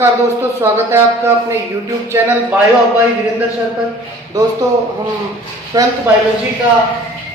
नमस्कार दोस्तों, स्वागत है आपका अपने YouTube channel bio by Virendra sir पर। दोस्तों, हम 12th बायोलॉजी का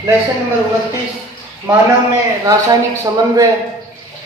लेसन नंबर 29 मानव में रासायनिक समन्वय,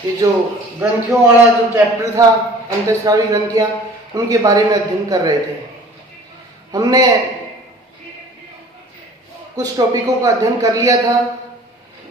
ये जो ग्रंथियों वाला जो चैप्टर था, अंतःस्रावी ग्रंथियां, उनके बारे में अध्ययन कर रहे थे। हमने कुछ टॉपिकों का अध्ययन कर लिया था।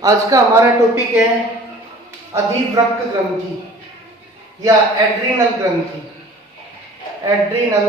आज का हमारा टॉपिक है अधिवृक्क ग्रंथि या एड्रीनल ग्रंथि। एड्रीनल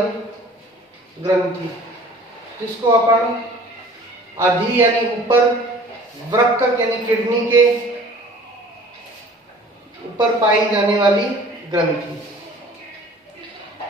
ग्रंथि जिसको अपन अधि यानी ऊपर, वृक्क यानी किडनी के ऊपर पाई जाने वाली ग्रंथि।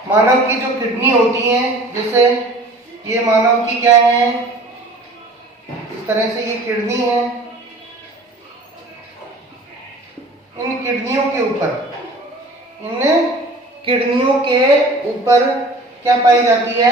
मानव की जो किडनी होती है, जैसे ये मानव की क्या है, इस तरह से ये किडनी है। इन किडनियों के ऊपर, इन किडनियों के ऊपर क्या पाई जाती है?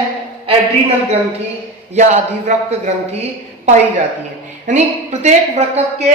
एड्रीनल ग्रंथि या अधिवृक्क ग्रंथि पाई जाती है। यानी प्रत्येक वृक्क के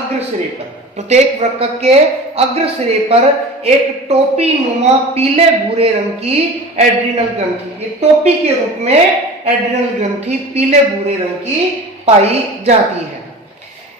अग्रसिरे पर, प्रत्येक वृक्क के अग्रसिरे पर एक टोपी नुमा पीले भूरे रंग की एड्रीनल ग्रंथि, एक टोपी के रूप में एड्रीनल ग्रंथि पीले भूरे रंग की पाई जाती है।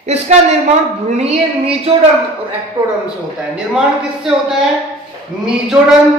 इसका निर्माण भ्रूणीय मीजोडर्म और एक्टोडर्म से होता है। निर्माण किससे होता है? मीजोडर्म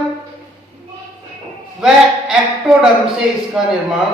व एक्टोडर्म से इसका निर्माण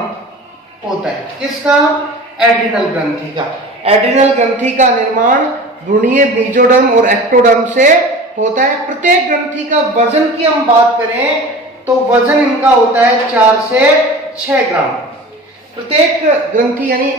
होता है। किसका? एड्रीनल ग्रंथि का। एड्रीनल ग्रंथि का निर्माण भ्रूणीय मीजोडर्म और एक्टोडर्म से होता है। प्रत्येक ग्रंथि का वजन की हम बात करें तो वजन इनका होता है 4 से 6 ग्राम। प्रत्येक ग्रंथि यानी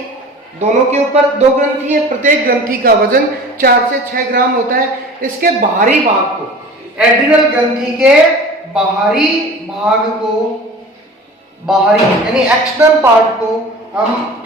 दोनों के ऊपर 2 ग्रंथि है, प्रत्येक ग्रंथि का वजन 4 से 6 ग्राम होता है। इसके बाहरी भाग को, एड्रीनल ग्रंथि के बाहरी भाग को, बाहरी यानी एक्सटर्नल पार्ट को हम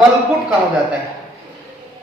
वल्कुट कहा जाता है,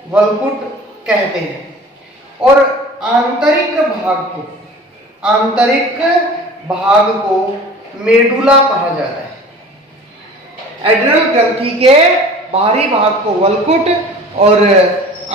वल्कुट कहते हैं। और आंतरिक भाग को मेडुला कहा जाता है। एड्रीनल ग्रंथि के बाहरी भाग को वल्कुट और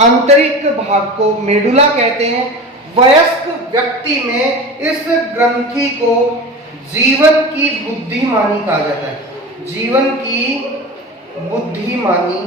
आंतरिक भाग को मेडुला कहते हैं। वयस्क व्यक्ति में इस ग्रंथि को जीवन की बुद्धिमानी कहा जाता है। जीवन की बुद्धिमानी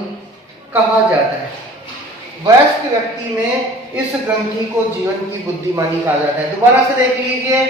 कहा जाता है। वयस्क व्यक्ति में इस ग्रंथि को जीवन की बुद्धिमानी कहा जाता है। दोबारा से देख लीजिए,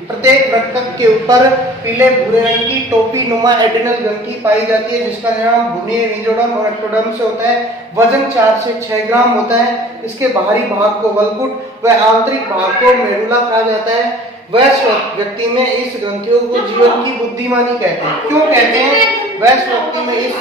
प्रत्येक वृक्क के ऊपर पीले भूरे रंग की टोपी नुमा एड्रीनल ग्रंथि पाई जाती है, जिसका निर्माण भ्रूणीय मीजोडर्म और एक्टोडर्म से होता है। वजन 4 से 6 ग्राम होता है। इसके बाहरी भाग को वल्कुट व आंतरिक भाग को मेडुला कहा जाता है। वयस्क व्यक्ति में इस ग्रंथियों को जीवन की बुद्धिमानी कहते हैं। क्यों कहते हैं वयस्क व्यक्ति में इस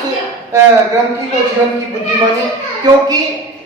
ग्रंथि को जीवन की बुद्धिमानी? क्योंकि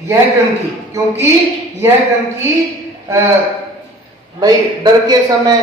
यह ग्रंथि भाई डर के समय,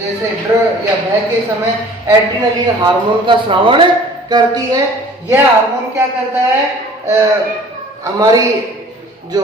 जैसे डर या भय के समय एड्रेनलिन हार्मोन का स्रावण करती है। यह हार्मोन क्या करता है? हमारी जो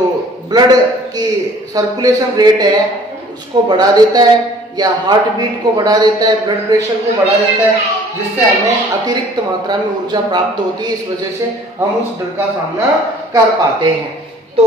ब्लड की सर्कुलेशन रेट है उसको बढ़ा देता है, या हार्ट बीट को बढ़ा देता है, ब्लड प्रेशर को बढ़ा देता है, जिससे हमें अतिरिक्त मात्रा में ऊर्जा प्राप्त होती है। इस वजह से हम उस डर का सामना कर पाते हैं। तो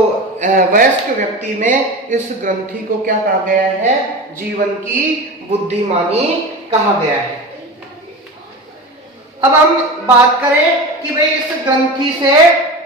वयस्क व्यक्ति में इस ग्रंथि को क्या कहा गया है? जीवन की बुद्धिमानी कहा गया है। अब हम बात करें कि भाई इस ग्रंथि से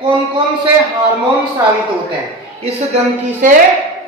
कौन कौन से हार्मोन स्रावित होते हैं। इस ग्रंथि से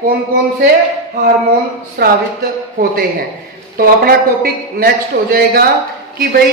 कौन कौन से हार्मोन स्रावित होते हैं। तो अपना टॉपिक नेक्स्ट हो जाएगा कि भाई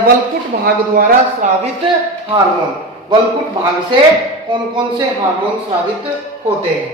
वल्कुट भाग द्वारा स्रावित हार्मोन, वल्कुट भाग से कौन कौन से हार्मोन स्रावित होते हैं।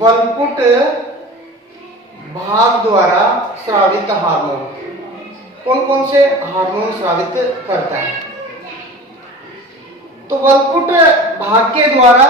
वल्कुट भाग द्वारा स्रावित हार्मोन कौन कौन से हार्मोन स्रावित करता है? तो वल्कुट भाग के द्वारा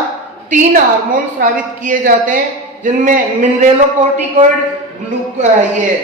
3 हार्मोन स्रावित किए जाते हैं, जिनमें मिनरेलोकोर्टिकॉइड,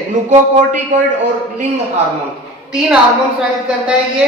ग्लूकोकोर्टिकॉइड और लिंग हार्मोन। 3 हार्मोन स्रावित करता है ये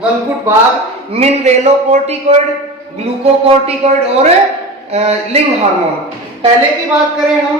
वल्कुट भाग: मिनरेलोकोर्टिकॉइड, ग्लूकोकोर्टिकॉइड और लिंग हार्मोन। पहले की बात करें हम,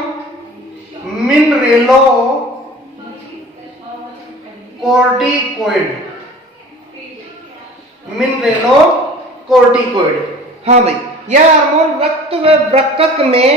मिनरेलोकोर्टिकॉइड। हाँ भाई, यह हार्मोन रक्त व वृक्क में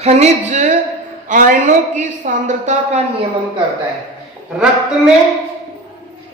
खनिज आयनों की सांद्रता का नियमन करता है। रक्त में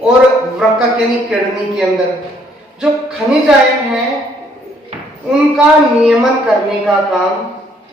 और वृक्क यानी किडनी के अंदर जो खनिज आयन हैं उनका नियमन करने का काम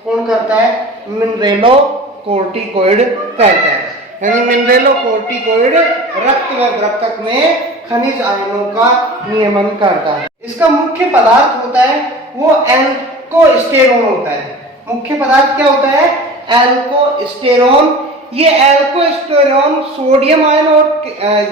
कौन करता है? मिनरेलोकोर्टिकोइड करता है। यानी मिनरेलोकोर्टिकोइड रक्त व वृक्क में खनिज आयनों का नियमन करता है। इसका मुख्य पदार्थ होता है वो एल्कोस्टेरोन होता है। मुख्य पदार्थ क्या होता है? एल्कोस्टेरोन। ये एल्कोस्टेरोन सोडियम आयन और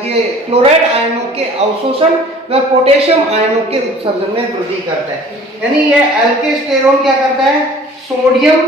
ये क्लोराइड आयनों के अवशोषण व पोटेशियम आयनों के उत्सर्जन में वृद्धि करता है। यानी ये एल्कोस्टेरोन क्या करता है? सोडियम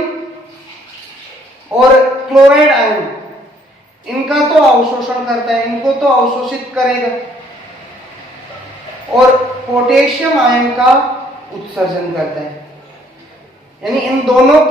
और क्लोराइड आयन इनका तो अवशोषण करता है, इनको तो अवशोषित करेगा, और पोटेशियम आयन का उत्सर्जन करता है। यानी इन दोनों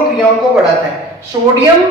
क्रियाओं को बढ़ाता है। सोडियम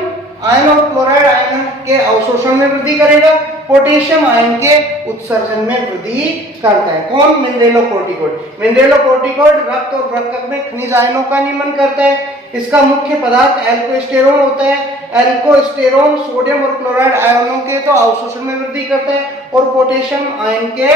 आयन और क्लोराइड आयन के अवशोषण में वृद्धि करेगा, पोटेशियम आयन के उत्सर्जन में वृद्धि करता है। कौन? मिनरेलोकोर्टिकोइड। मिनरेलोकोर्टिकोइड रक्त और वृक्क में खनिज आयनों का नियमन करता है। इसका मुख्य पदार्थ एल्कोस्टेरोन होता है। एल्कोस्टेरोन सोडियम और क्लोराइड आयनों के तो अवशोषण में वृद्धि करता है और पोटेशियम आयन के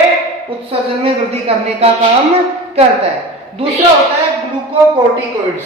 उत्सर्जन में वृद्धि करने का काम करता है। दूसरा होता है ग्लूकोकोर्टिकोइड्स।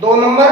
2 number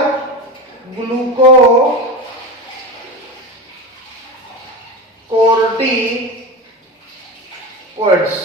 glucocorticoids.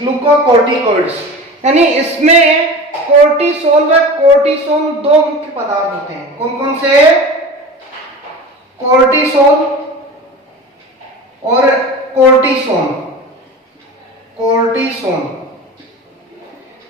ग्लूकोकोर्टिकोइड्स यानी इसमें कोर्टिसोल व कोर्टिसोन 2 मुख्य पदार्थ होते हैं। कौन कौन से? कोर्टिसोल और कोर्टिसोन। कोर्टिसोन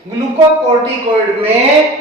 ग्लूकोकोर्टिकोइड में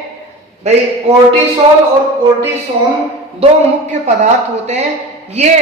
भाई कोर्टिसोल और कोर्टिसोन 2 मुख्य पदार्थ होते हैं। ये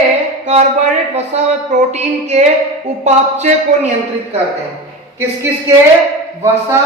कार्बोहाइड्रेट, वसा व प्रोटीन के उपापचय को नियंत्रित करते हैं। किस किस के? वसा,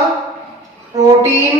प्रोटीन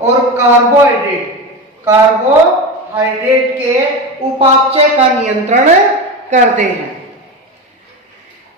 और कार्बोहाइड्रेट के उपापचय का नियंत्रण करते हैं।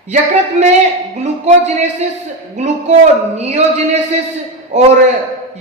यकृत में ग्लूकोजिनेसिस, ग्लूकोनियोजिनेसिस और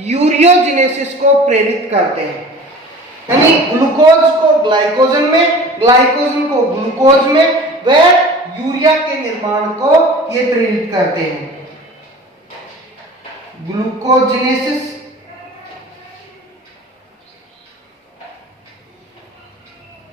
यूरियोजिनेसिस को प्रेरित करते हैं। यानी ग्लूकोज को ग्लाइकोजन में, ग्लाइकोजन को ग्लूकोज में व यूरिया के निर्माण को ये प्रेरित करते हैं। ग्लूकोजिनेसिस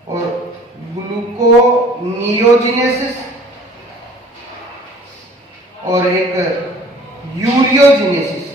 और ग्लूकोनियोजिनेसिस और एक यूरियोजिनेसिस,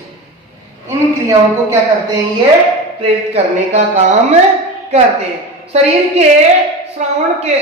इन क्रियाओं को क्या करते हैं? ये प्रेरित करने का काम करते हैं। शरीर के श्रावण के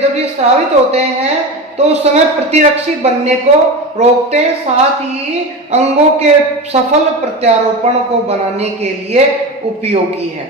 जब ये स्रावित होते हैं तो उस समय प्रतिरक्षी बनने को रोकते हैं, साथ ही अंगों के सफल प्रत्यारोपण को बनाने के लिए उपयोगी है।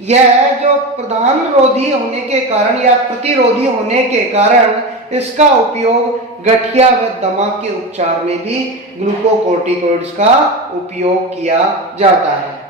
यह जो प्रधानरोधी होने के कारण या प्रतिरोधी होने के कारण इसका उपयोग गठिया व दमा के उपचार में भी ग्लूकोकोर्टिकोइड्स का उपयोग किया जाता है।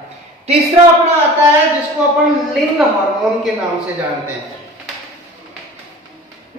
तीसरा अपना आता है जिसको अपन लिंग हार्मोन के नाम से जानते हैं।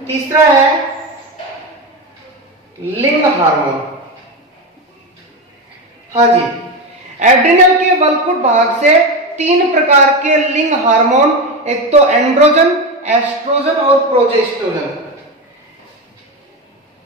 तीसरा है लिंग हार्मोन। हाँ जी, एड्रिनल के वल्कुट भाग से 3 प्रकार के लिंग हार्मोन, एक तो एंड्रोजन, एस्ट्रोजन और प्रोजेस्टेरोन।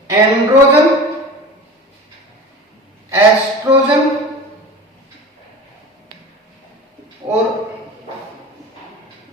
एंड्रोजन, एस्ट्रोजन और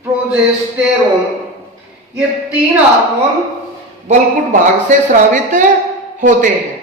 प्रोजेस्टेरोन, ये 3 हार्मोन वल्कुट भाग से स्रावित होते हैं।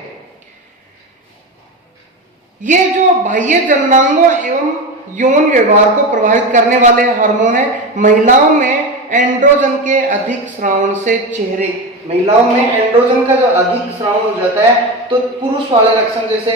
ये जो बाह्य जननांगों एवं यौन व्यवहार को प्रभावित करने वाले हार्मोन है। महिलाओं में एंड्रोजन के अधिक स्रावन से चेहरे, महिलाओं में एंड्रोजन का जो अधिक स्रावन हो जाता है तो पुरुष वाले लक्षण जैसे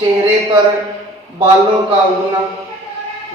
चेहरे पर बालों का उगना,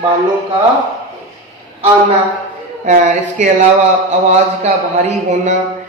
बालों का आना, इसके अलावा आवाज का भारी होना,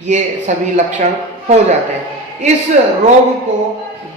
ये सभी लक्षण हो जाते हैं। इस रोग को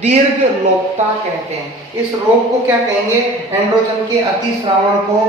दीर्घलोपता कहते हैं। इस रोग को क्या कहेंगे? एंड्रोजन के अतिस्रावण को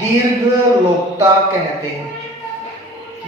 दीर्घलोपता कहते हैं।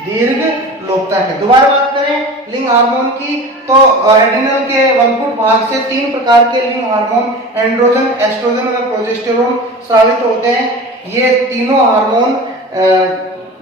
दीर्घलोपता लोकता है। दोबारा बात करें लिंग हार्मोन की, तो एड्रिनल के वनकुट भाग से 3 प्रकार के लिंग हार्मोन एंड्रोजन, एस्ट्रोजन और प्रोजेस्टेरोन स्रावित होते हैं। ये तीनों हार्मोन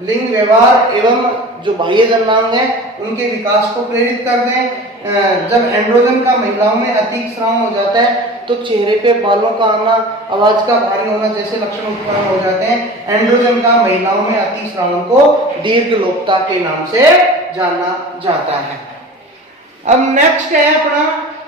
लिंग व्यवहार एवं जो बाह्य जन्नांग है उनके विकास को प्रेरित करते हैं। जब एंड्रोजन का महिलाओं में अधिक स्राव हो जाता है तो चेहरे पे बालों का आना, आवाज का भारी होना जैसे लक्षण उत्पन्न हो जाते हैं। एंड्रोजन का महिलाओं में अति स्राव को दीर्घलोकता के नाम से जाना जाता है। अब नेक्स्ट है अपना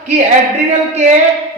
कि एड्रिनल के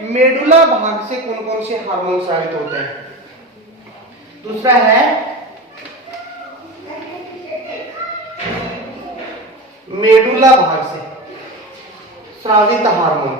मेडुला भाग से कौन कौन से हार्मोन स्रावित होते हैं। दूसरा है मेडुला भाग से स्रावित हार्मोन,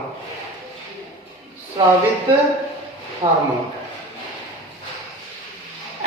स्रावित हार्मोन।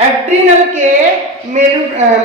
एड्रिनल के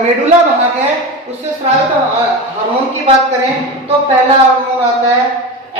मेडुला भाग है उससे स्रावित हार्मोन की बात करें तो पहला हार्मोन आता है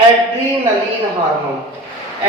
एड्रीनलिन हार्मोन।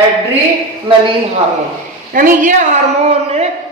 एड्रीनलिन हार्मोन यानी यह हार्मोन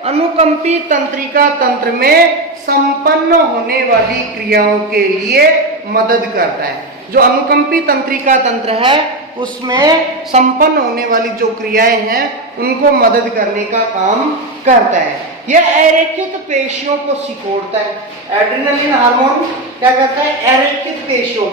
अनुकंपी तंत्रिका तंत्र में संपन्न होने वाली क्रियाओं के लिए मदद करता है। जो अनुकंपी तंत्रिका तंत्र है उसमें संपन्न होने वाली जो क्रियाएं हैं उनको मदद करने का काम करता है। यह अरेखित पेशियों को सिकोड़ता है। एड्रिनलिन हार्मोन क्या करता है? अरेखित पेशियों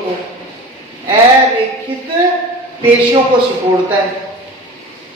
को सिकोड़ता है।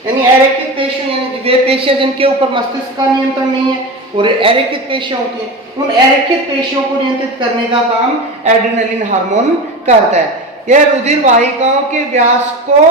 यानी अरेखित पेशियों यानी वे पेशियां जिनके ऊपर मस्तिष्क का नियंत्रण नहीं है और अरेखित पेशियां होती हैं, उन अरेखित पेशियों को नियंत्रित करने का काम एड्रिनलिन हार्मोन करता है। यह रुधिर वाहिकाओं के व्यास को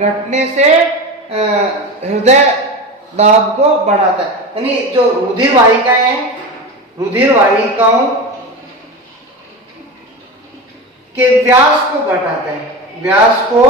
घटने से हृदय दाब को बढ़ाता है। यानी जो रुधिर वाहिकाएं हैं, रुधिर वाहिकाओं के व्यास को घटाता है, व्यास को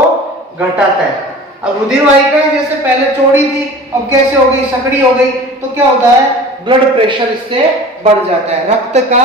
घटाता है। अब रुधिर वाहिकाएं जैसे पहले चौड़ी थी अब कैसे हो गई? सकड़ी हो गई। तो क्या होता है? ब्लड प्रेशर इससे बढ़ जाता है, रक्त का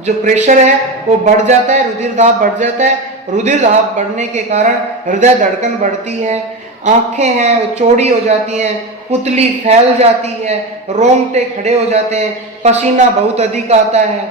जो प्रेशर है वो बढ़ जाता है, रुधिर दाब बढ़ जाता है। रुधिर दाब बढ़ने के कारण हृदय धड़कन बढ़ती है, आंखें हैं वो चौड़ी हो जाती हैं, पुतली फैल जाती है, रोंगटे खड़े हो जाते हैं, पसीना बहुत अधिक आता है,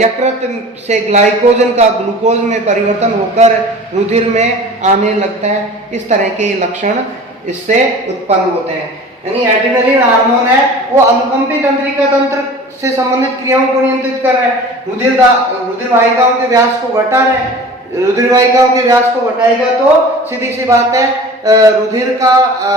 यकृत से ग्लाइकोजन का ग्लूकोज में परिवर्तन होकर रुधिर में आने लगता है। इस तरह के लक्षण इससे उत्पन्न होते हैं। यानी एड्रिनलिन हार्मोन है वो अनुकंपी तंत्रिका तंत्र से संबंधित क्रियाओं को नियंत्रित कर रहा है। रुधिर वाहिकाओं के व्यास को घटा रहा है। रुधिर वाहिकाओं के व्यास को घटाएगा तो सीधी सी बात है रुधिर का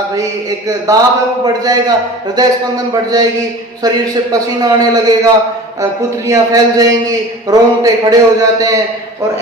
भाई एक दाब है वो बढ़ जाएगा, हृदय स्पंदन बढ़ जाएगी, शरीर से पसीना आने लगेगा, पुतलियां फैल जाएंगी, रोंगटे खड़े हो जाते हैं और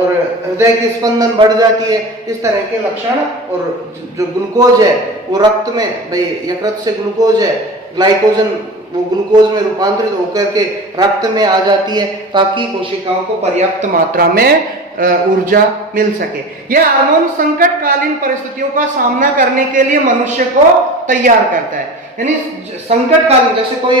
हृदय की स्पंदन बढ़ जाती है। इस तरह के लक्षण। और जो ग्लूकोज है वो रक्त में भाई यकृत से ग्लूकोज है, ग्लाइकोजन वो ग्लूकोज में रूपांतरित होकर के रक्त में आ जाती है ताकि कोशिकाओं को पर्याप्त मात्रा में ऊर्जा मिल सके। यह हार्मोन संकटकालीन परिस्थितियों का सामना करने के लिए मनुष्य को तैयार करता है। यानी संकटकालीन जैसे कोई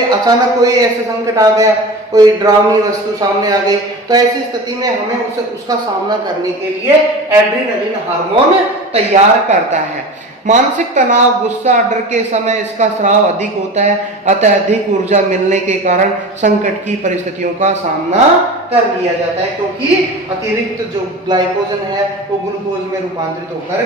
अचानक कोई ऐसे संकट आ गया, कोई डरावनी वस्तु सामने आ गई, तो ऐसी स्थिति में हमें उसका सामना करने के लिए एड्रिनलिन हार्मोन तैयार करता है। मानसिक तनाव, गुस्सा, डर के समय इसका स्राव अधिक होता है, अतः अधिक ऊर्जा मिलने के कारण संकट की परिस्थितियों का सामना कर लिया जाता है क्योंकि अतिरिक्त जो ग्लाइकोजन है वो ग्लूकोज में रूपांतरित होकर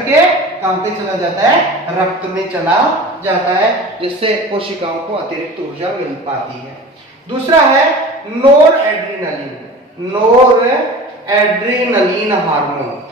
के कहां पे चला जाता है? रक्त में चला जाता है, जिससे कोशिकाओं को अतिरिक्त ऊर्जा मिल पाती है। दूसरा है नोर एड्रिनलिन हार्मोन।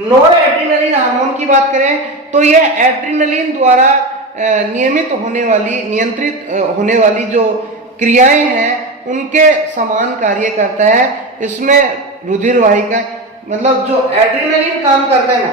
नोर एड्रिनलिन हार्मोन की बात करें तो यह एड्रिनलिन द्वारा नियंत्रित होने वाली जो क्रियाएं हैं उनके समान कार्य करता है। इसमें रुधिर वाहिका मतलब जो एड्रिनलिन काम करता है ना,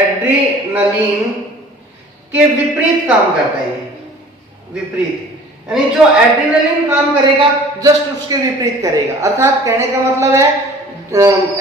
एड्रिनलिन के विपरीत काम करता है। विपरीत यानी जो एड्रिनलिन काम करेगा जस्ट उसके विपरीत करेगा। अर्थात कहने का मतलब है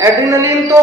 एड्रिनलिन तो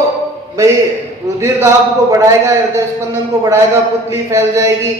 भाई रुधिर दाब को बढ़ाएगा, हृदय स्पंदन को बढ़ाएगा, पुतली फैल जाएगी,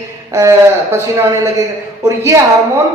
पसीना आने लगेगा, और ये हार्मोन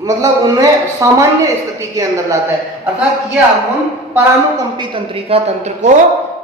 मतलब उन्हें सामान्य स्थिति के अंदर लाता है। अर्थात यह हार्मोन परानुकंपी तंत्रिका तंत्र को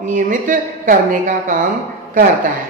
नियमित करने का काम करता है।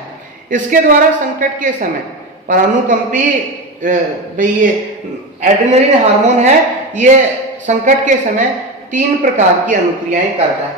इसके द्वारा संकट के समय परानुकंपी ये एड्रिनलिन हार्मोन है, ये संकट के समय तीन प्रकार की अनुक्रियाएं करता है।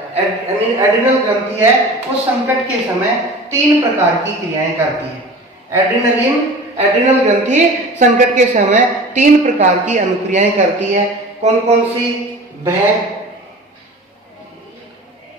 एड्रिनल ग्रंथि है वो संकट के समय तीन प्रकार की क्रियाएं करती है। एड्रिनल ग्रंथि संकट के समय तीन प्रकार की अनुक्रियाएं करती है। कौन कौन सी? भय,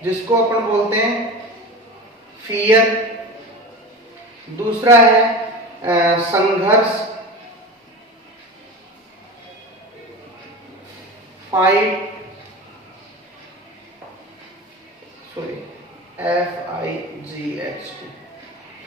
जिसको अपन बोलते हैं फियर। दूसरा है संघर्ष, फाइट, FIGHT,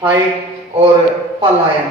फाइट, और पलायन,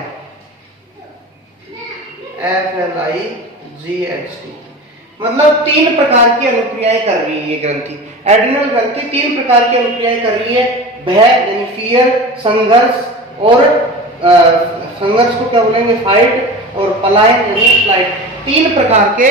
FLIGHT। मतलब तीन प्रकार की अनुक्रियाएं कर रही है ये ग्रंथि। एड्रिनल ग्रंथि तीन प्रकार की अनुक्रियाएं कर रही है। भय यानी फियर, संघर्ष, और संघर्ष को क्या बोलेंगे? फाइट, और पलायन यानी फ्लाइट। तीन प्रकार के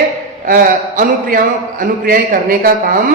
अनुक्रियाएं करने का काम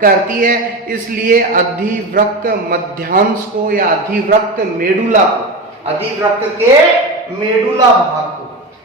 करती है। इसलिए अधिवृक्क मध्यांश को या अधिवृक्क मेडुला को, अधिवृक्क के मेडुला भाग को,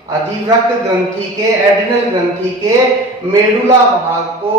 अधिवृक्क ग्रंथि के, एड्रिनल ग्रंथि के मेडुला भाग को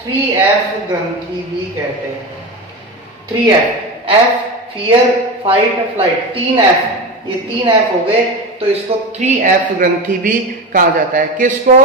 3F ग्रंथि भी कहते हैं। 3F, F fear, fight, flight, 3F, ये 3F हो गए, तो इसको 3F ग्रंथि भी कहा जाता है। किसको?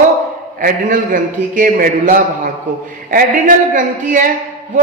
एड्रिनल ग्रंथि के मेडुला भाग को। एड्रिनल ग्रंथि है वो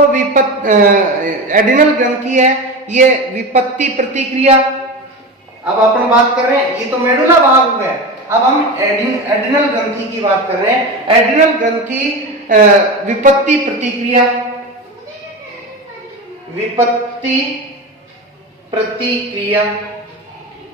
एड्रिनल ग्रंथि है ये विपत्ति प्रतिक्रिया। अब अपन बात कर रहे हैं, ये तो मेडुला भाग हो गया, अब हम एड्रिनल ग्रंथि की बात कर रहे हैं। एड्रिनल ग्रंथि विपत्ति प्रतिक्रिया, विपत्ति प्रतिक्रिया,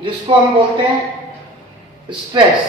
जिसको हम बोलते हैं स्ट्रेस,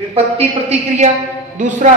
विपत्ति प्रतिक्रिया। दूसरा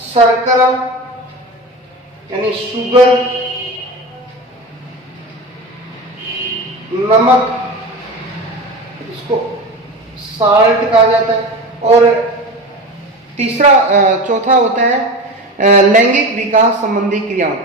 शर्करा यानी शुगर, नमक, इसको साल्ट कहा जाता है। और तीसरा चौथा होता है लैंगिक विकास संबंधी क्रियाओं,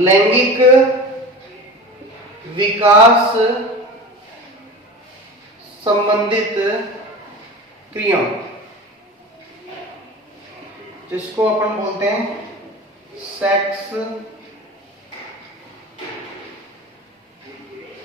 लैंगिक विकास संबंधित क्रियाओं, जिसको अपन बोलते हैं सेक्स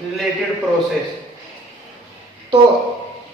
रिलेटेड प्रोसेस। तो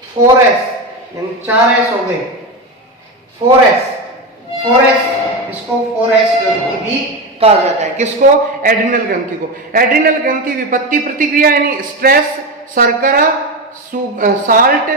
4S यानी 4S हो गए, 4S, इसको 4S ग्रंथि भी कहा जाता है। किसको? एड्रिनल ग्रंथि को। एड्रिनल ग्रंथि विपत्ति प्रतिक्रिया यानी स्ट्रेस, शर्करा, साल्ट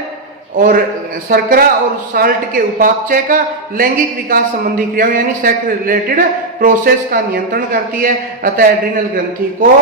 और शर्करा और साल्ट के उपापचय का लैंगिक विकास संबंधी क्रियाओं यानी सेक्स रिलेटेड प्रोसेस का नियंत्रण करती है। अतः एड्रिनल ग्रंथि को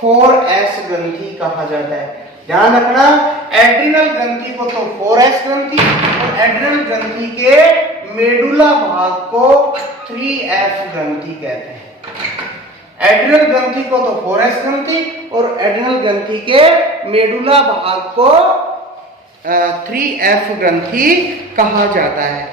4S ग्रंथि कहा जाता है। ध्यान रखना, एड्रिनल ग्रंथि को तो 4S ग्रंथि और एड्रिनल ग्रंथि के मेडुला भाग को 3F ग्रंथि कहते हैं। एड्रिनल ग्रंथि को तो 4S ग्रंथि और एड्रिनल ग्रंथि के मेडुला भाग को 3F ग्रंथि कहा जाता है।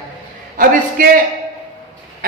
अब इसके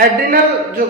एड्रिनल जो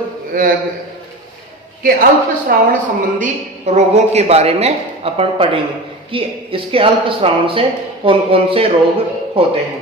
के अल्प श्रावण संबंधी रोगों के बारे में अपन पढ़ेंगे कि इसके अल्प श्रावण से कौन कौन से रोग होते हैं।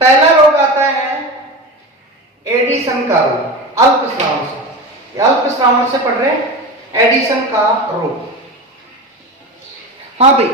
पहला रोग आता है एडिसन का रोग, अल्प श्रावण से। अल्प श्रावण से पढ़ रहे हैं एडिसन का रोग। हाँ भाई,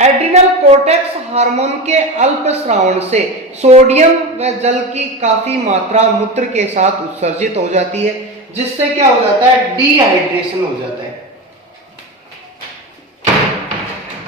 एड्रिनल कोर्टेक्स हार्मोन के अल्प स्रावण से सोडियम व जल की काफी मात्रा मूत्र के साथ उत्सर्जित हो जाती है, जिससे क्या हो जाता है? डिहाइड्रेशन हो जाता है।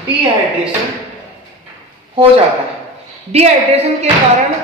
डिहाइड्रेशन हो जाता है। डिहाइड्रेशन के कारण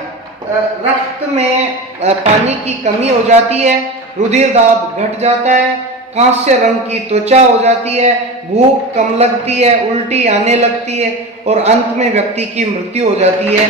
रक्त में पानी की कमी हो जाती है, रुधिर दाब घट जाता है, कांस्य रंग की त्वचा हो जाती है, भूख कम लगती है, उल्टी आने लगती है और अंत में व्यक्ति की मृत्यु हो जाती है।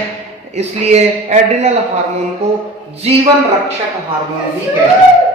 इसलिए एड्रिनल हार्मोन को जीवन रक्षक हार्मोन भी कहते हैं।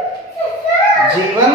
जीवन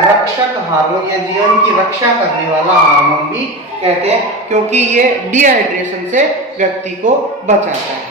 रक्षक हार्मोन या जीवन की रक्षा करने वाला हार्मोन भी कहते हैं, क्योंकि ये डिहाइड्रेशन से व्यक्ति को बचाता है।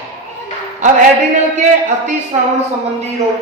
अब एड्रिनल के अतिश्रावण संबंधी रोग,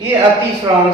ये अतिश्रावण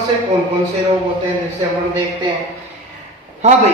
से कौन कौन से रोग होते हैं, जैसे अपन देखते हैं। हाँ भाई,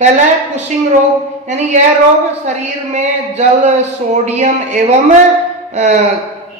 पहला है कुशिंग रोग, यानी यह रोग शरीर में जल, सोडियम एवं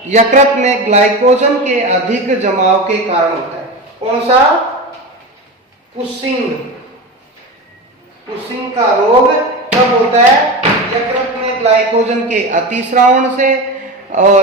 यकृत में ग्लाइकोजन के अधिक जमाव के कारण होता है। कौन सा? कुशिंग। कुशिंग का रोग कब होता है? यकृत में ग्लाइकोजन के अतिस्रावण से और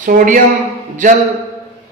सोडियम जल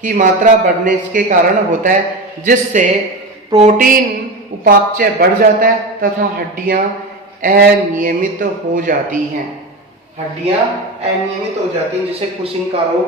की मात्रा बढ़ने के कारण होता है, जिससे प्रोटीन उपापचय बढ़ जाता है तथा हड्डियां अनियमित हो जाती हैं। हड्डियां अनियमित हो जाती हैं, जिसे कुशिंग का रोग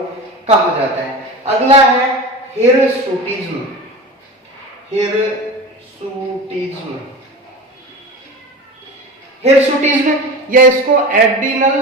कहा जाता है। अगला है हिरसुटिज्म। हिरसुटिज्म, हिरसुटिज्म या इसको एड्रिनल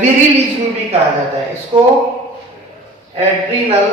विरिलिज्म भी कहा जाता है। इसको एड्रिनल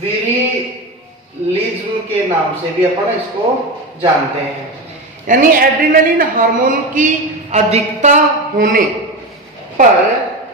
विरिलिज्म के नाम से भी अपन इसको जानते हैं। यानी एड्रिनलिन हार्मोन की अधिकता होने पर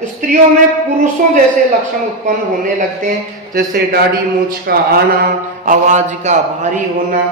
स्त्रियों में पुरुषों जैसे लक्षण उत्पन्न होने लगते हैं, जैसे दाढ़ी मूंछ का आना, आवाज का भारी होना।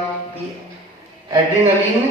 एड्रिनलिन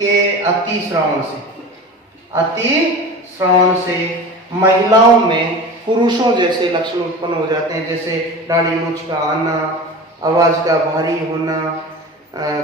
के अतिस्रावण से महिलाओं में पुरुषों जैसे लक्षण उत्पन्न हो जाते हैं, जैसे दाढ़ी मूंछ का आना, आवाज का भारी होना,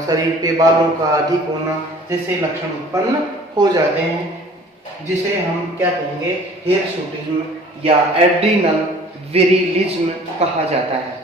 शरीर पे बालों का अधिक होना जैसे लक्षण उत्पन्न हो जाते हैं, जिसे हम क्या कहेंगे? हिरसुटिज्म या एड्रिनल विरिलिज्म कहा जाता है।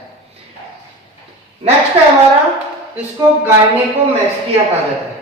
नेक्स्ट है हमारा, इसको गायनेकोमेस्टिया कहा जाता है।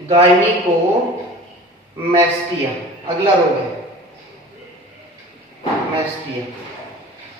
गायनेकोमेस्टिया अगला रोग है, मेस्टिया।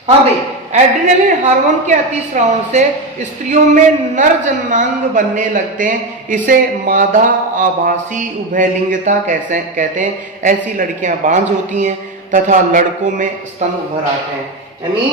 हाँ भाई, एड्रिनलिन हार्मोन के अतिस्रावण से स्त्रियों में नर जननांग बनने लगते हैं। इसे मादा आभासी उभयलिंगता कहते हैं। ऐसी लड़कियां बांझ होती हैं तथा लड़कों में स्तन उभर आते हैं। यानी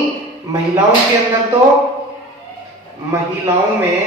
महिलाओं के अंदर तो महिलाओं में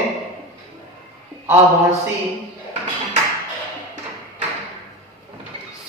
आभासी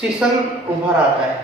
शिशन उभर आता है,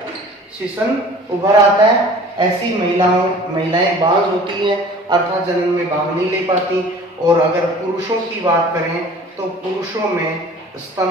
शिशन उभर आता है। ऐसी महिलाएं बांझ होती हैं, अर्थात जन्म में भाग नहीं ले पाती। और अगर पुरुषों की बात करें तो पुरुषों में स्तन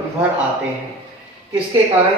उभर आते हैं। किसके कारण?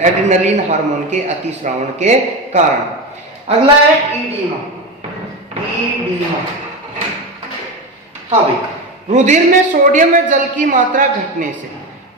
एड्रिनलिन हार्मोन के अतिस्रावण के कारण। अगला है ईडीमा। हाँ भाई, रुधिर में सोडियम में जल की मात्रा घटने से,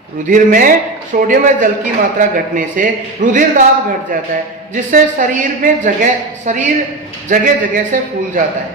रुधिर में सोडियम में जल की मात्रा घटने से रुधिर दाब घट जाता है, जिससे शरीर जगह जगह से फूल जाता है।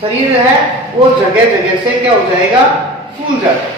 शरीर है वो जगह जगह से क्या हो जाएगा? फूल जाता है।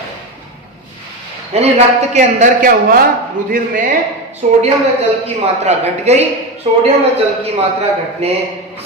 यानी रक्त के अंदर क्या हुआ? रुधिर में सोडियम व जल की मात्रा घट गई। सोडियम व जल की मात्रा घटने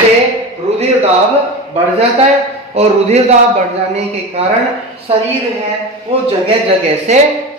से रुधिर दाब बढ़ जाता है और रुधिर दाब बढ़ जाने के कारण शरीर है वो जगह जगह से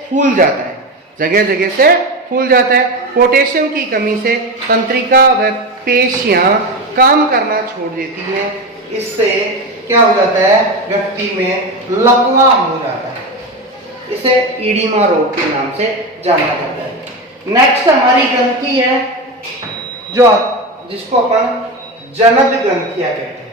फूल जाता है, जगह जगह से फूल जाता है। पोटेशियम की कमी से तंत्रिका व पेशियां काम करना छोड़ देती हैं। इससे क्या हो जाता है? व्यक्ति में लकवा हो जाता है। इसे ईडिमा रोग के नाम से जाना जाता है। नेक्स्ट हमारी ग्रंथि है जिसको अपन जनद ग्रंथियां कहते हैं।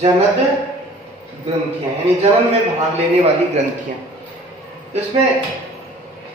जनद ग्रंथियां यानी जन्म में भाग लेने वाली ग्रंथियां। इसमें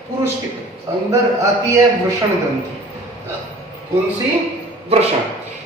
पुरुष के अंदर आती है वृषण ग्रंथि। कौन सी? वृषण।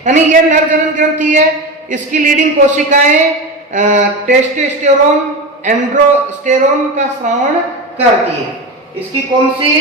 यानी यह नर जनन ग्रंथि है। इसकी लीडिंग कोशिकाएं टेस्टोस्टेरोन, एंड्रोस्टेरोन का स्रावण करती है। इसकी कौन सी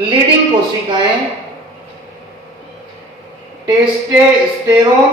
लीडिंग कोशिकाएं? टेस्टोस्टेरोन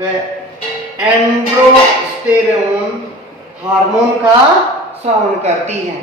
व एंड्रोस्टेरोन हार्मोन का स्रावण करती हैं।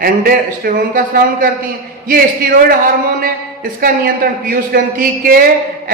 एंड्रोस्टेरोन का स्रावण करती हैं। ये स्टेरॉइड हार्मोन है। इसका नियंत्रण पीयूष ग्रंथि के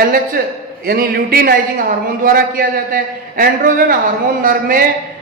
LH यानी ल्यूटिनाइजिंग हार्मोन द्वारा किया जाता है। एंड्रोजन हार्मोन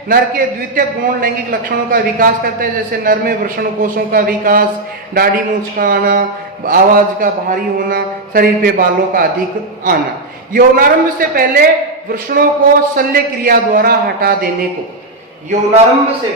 नर के द्वितीयक गौण लैंगिक लक्षणों का विकास करता है, जैसे नर में वृषण कोषों का विकास, दाढ़ी मूंछ का आना, आवाज का भारी होना, शरीर पे बालों का अधिक आना। यौनारंभ से पहले वृषणों को शल्य क्रिया द्वारा हटा देने को, यौनारंभ से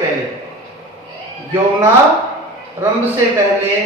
पहले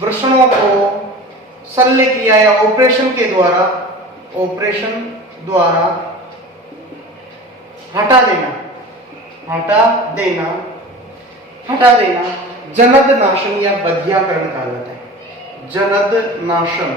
वृषणों को शल्य क्रिया या ऑपरेशन के द्वारा, ऑपरेशन द्वारा हटा देना, हटा देना, हटा देना जनद नाशन या बधियाकरण कहलाता है। जनद नाशन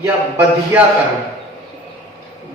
या बधियाकरण,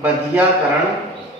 बधियाकरण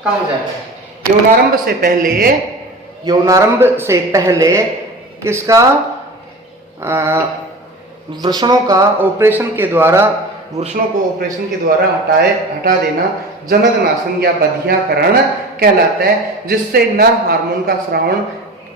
कहा जाता है। यौनारंभ से पहले, यौनारंभ से पहले किसका, वृषणों का ऑपरेशन के द्वारा, वृषणों को ऑपरेशन के द्वारा हटा देना जनद नाशन या बधियाकरण कहलाता है, जिससे नर हार्मोन का स्रावण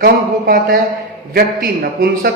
कम हो पाता है। व्यक्ति नपुंसक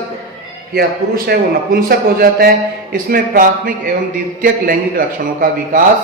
या पुरुष है वो नपुंसक हो जाता है। इसमें प्राथमिक एवं द्वितीयक लैंगिक लक्षणों का विकास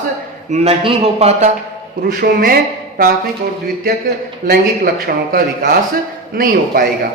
नहीं हो पाता। पुरुषों में प्राथमिक और द्वितीयक लैंगिक लक्षणों का विकास नहीं हो पाएगा।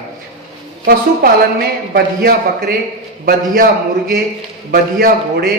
पशुपालन में बधिया बकरे, बधिया मुर्गे, बधिया घोड़े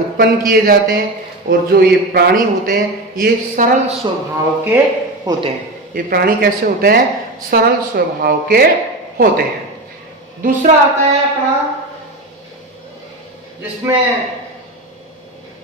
उत्पन्न किए जाते हैं, और जो ये प्राणी होते हैं ये सरल स्वभाव के होते हैं। ये प्राणी कैसे होते हैं, सरल स्वभाव के होते हैं। दूसरा आता है अपना, जिसमें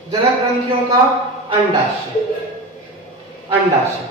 जनक ग्रंथियों का अंडाशय। अंडाशय,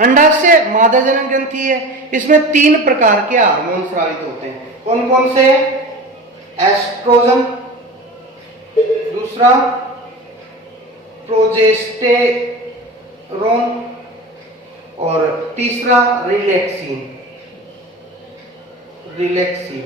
अंडाशय मादा जनक ग्रंथि है। इसमें 3 प्रकार के हार्मोन स्रावित होते हैं। कौन कौन से, एस्ट्रोजन, दूसरा प्रोजेस्टेरोन, और तीसरा रिलैक्सिन। रिलैक्सिन,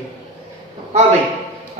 हाँ भाई,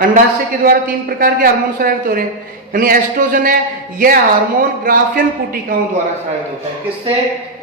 अंडाशय के द्वारा 3 प्रकार के हार्मोन स्रावित हो रहे हैं। यानी एस्ट्रोजन है, यह हार्मोन ग्राफियन पुटिकाओं द्वारा स्रावित होता है। किससे,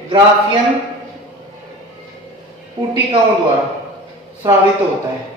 ग्राफियन पुटिकाओं द्वारा स्रावित होता है।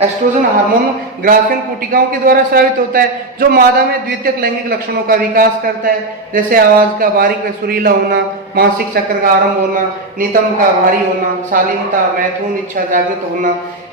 एस्ट्रोजन हार्मोन ग्राफियन पुटिकाओं के द्वारा स्रावित होता है, जो मादा में द्वितीयक लैंगिक लक्षणों का विकास करता है, जैसे आवाज का बारीक व सुरीला होना, मासिक चक्र का आरंभ होना, नितंब का भारी होना, शालीनता, मैथुन इच्छा जागृत होना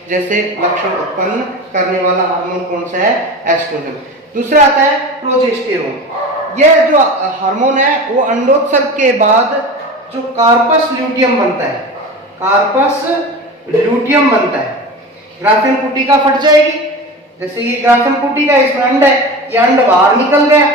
जैसे लक्षण उत्पन्न करने वाला हार्मोन कौन सा है, एस्ट्रोजन। दूसरा आता है प्रोजेस्टेरोन। यह जो हार्मोन है वो अंडोत्सर्ग के बाद जो कार्पस ल्यूटियम बनता है, कार्पस ल्यूटियम बनता है, ग्राफियन पुटिका फट जाएगी। जैसे ये ग्राफियन पुटिका, इसमें अंड है, ये अंड बाहर निकल गया,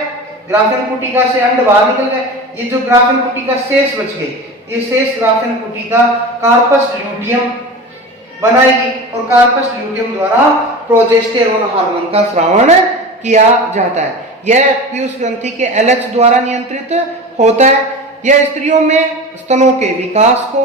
ग्राफियन पुटिका से अंड बाहर निकल गया। ये जो ग्राफियन पुटिका शेष बच गई, ये शेष ग्राफियन पुटिका कार्पस ल्यूटियम बनाएगी, और कार्पस ल्यूटियम द्वारा प्रोजेस्टेरोन हार्मोन का स्रावण किया जाता है। यह पीयूष ग्रंथि के LH द्वारा नियंत्रित होता है। यह स्त्रियों में स्तनों के विकास को,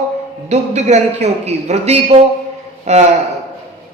दुग्ध ग्रंथियों की वृद्धि को,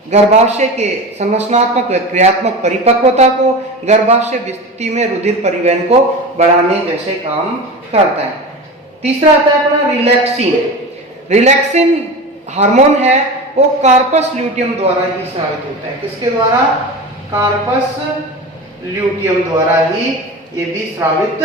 गर्भाशय के संरचनात्मक व क्रियात्मक परिपक्वता को, गर्भाशय विस्तृति में रुधिर परिवहन को बढ़ाने जैसे काम करता है। तीसरा आता है अपना रिलैक्सिन। रिलैक्सिन हार्मोन है वो कार्पस ल्यूटियम द्वारा ही स्रावित होता है। किसके द्वारा, कार्पस ल्यूटियम द्वारा ही ये भी स्रावित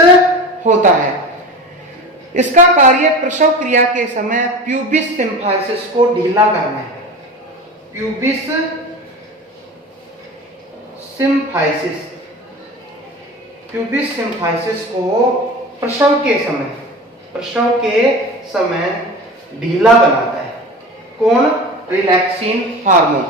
होता है। इसका कार्य प्रसव क्रिया के समय प्यूबिस सिम्फाइसिस को ढीला करना है। प्यूबिस सिम्फाइसिस, प्यूबिस सिम्फाइसिस को प्रसव के समय ढीला बनाता है। कौन, रिलैक्सिन हार्मोन।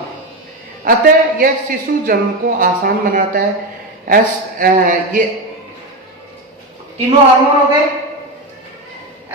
अतः यह शिशु जन्म को आसान बनाता है। ये तीनों हार्मोन हो गए,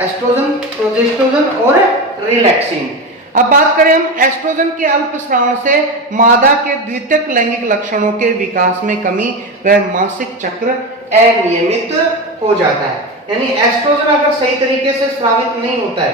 एस्ट्रोजन, प्रोजेस्टेरोन और रिलैक्सिन। अब बात करें हम एस्ट्रोजन के अल्प स्राव से मादा के द्वितीयक लैंगिक लक्षणों के विकास में कमी व मासिक चक्र अनियमित हो जाता है। यानी एस्ट्रोजन अगर सही तरीके से स्रावित नहीं होता है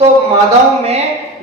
तो मादाओं में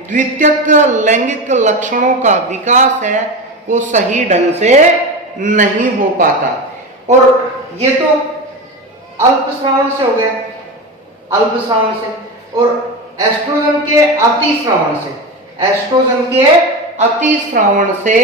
द्वितीयक लैंगिक लक्षणों का विकास है वो सही ढंग से नहीं हो पाता। और ये तो अल्प श्रावण से हो गया, अल्प श्रावण से, और एस्ट्रोजन के अति श्रावण से, एस्ट्रोजन के अति श्रावण से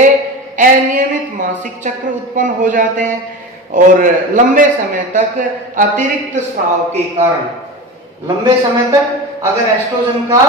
अनियमित मासिक चक्र उत्पन्न हो जाते हैं और लंबे समय तक अतिरिक्त स्राव के कारण, लंबे समय तक अगर एस्ट्रोजन का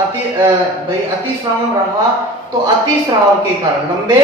अति श्रावण रहा तो अति श्राव के कारण लंबे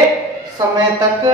समय तक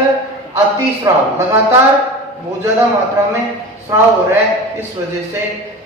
अति श्राव, लगातार बहुत ज्यादा मात्रा में श्राव हो रहा है, इस वजह से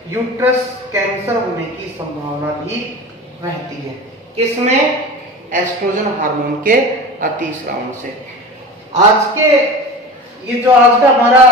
यूट्रस कैंसर होने की संभावना भी रहती है। किसमें, एस्ट्रोजन हार्मोन के आती है इस राउंड से। आज के ये जो आज का हमारा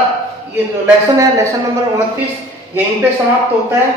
ये जो लेसन है, लेसन नंबर 29 यहीं पे समाप्त होता है।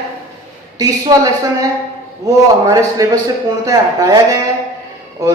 30वां लेसन है वो हमारे सिलेबस से पूर्णतः हटाया गया है और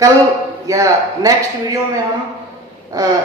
कल या नेक्स्ट वीडियो में हम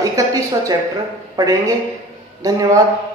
31वां चैप्टर पढ़ेंगे। धन्यवाद।